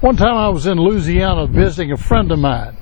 One time I was in Louisiana visiting a friend of mine.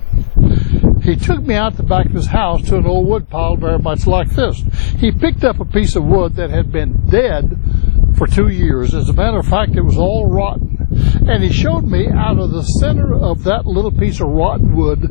He took me out the back of his house to an old wood pile very much like this. He picked up a piece of wood that had been dead for 2 years. As a matter of fact, it was all rotten. And he showed me out of the center of that little piece of rotten wood,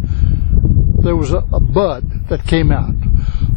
there was a bud that came out.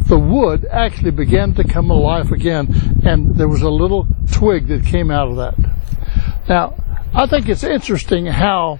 The wood actually began to come alive again, and there was a little twig that came out of that. Now, I think it's interesting how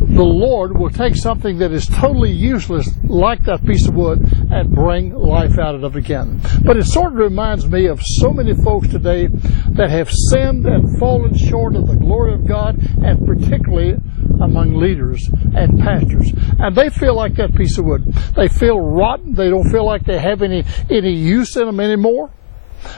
the Lord will take something that is totally useless, like that piece of wood, and bring life out of it again. But it sort of reminds me of so many folks today that have sinned and fallen short of the glory of God, and particularly among leaders and pastors. And they feel like that piece of wood. They feel rotten. They don't feel like they have any use in them anymore.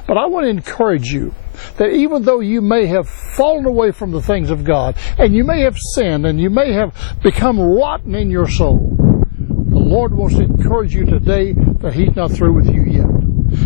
But I want to encourage you that even though you may have fallen away from the things of God, and you may have sinned, and you may have become rotten in your soul, the Lord wants to encourage you today that He's not through with you yet.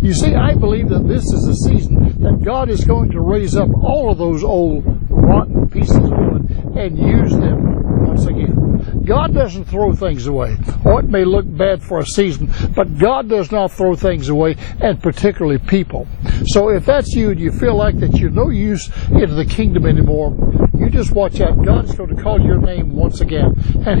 You see, I believe that this is a season that God is going to raise up all of those old rotten pieces of wood and use them once again. God doesn't throw things away. Oh, it may look bad for a season, but God does not throw things away, and particularly people. So if that's you and you feel like that you're no use into the kingdom anymore, you just watch out. God is going to call your name once again, and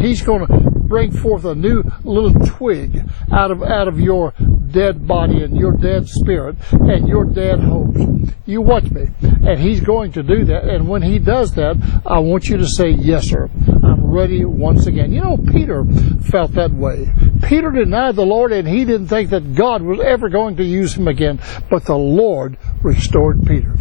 He's going to bring forth a new little twig out of your dead body and your dead spirit and your dead hopes. You watch me, and He's going to do that. And when He does that, I want you to say, yes, sir, I'm ready once again. You know, Peter felt that way. Peter denied the Lord, and he didn't think that God was ever going to use him again. But the Lord restored Peter.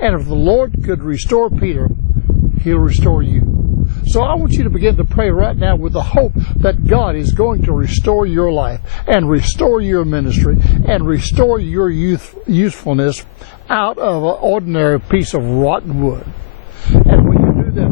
And if the Lord could restore Peter, He'll restore you. So I want you to begin to pray right now with the hope that God is going to restore your life and restore your ministry and restore your usefulness out of an ordinary piece of rotten wood. And when you do that,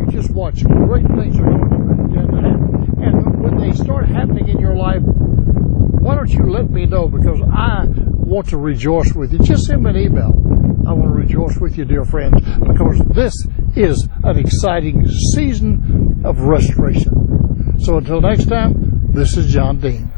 you just watch. Great things are going to begin to happen. And when they start happening in your life, why don't you let me know, because I want to rejoice with you. Just send me an email. I want to rejoice with you, dear friends, because this is an exciting season of restoration. So until next time, this is John Dean.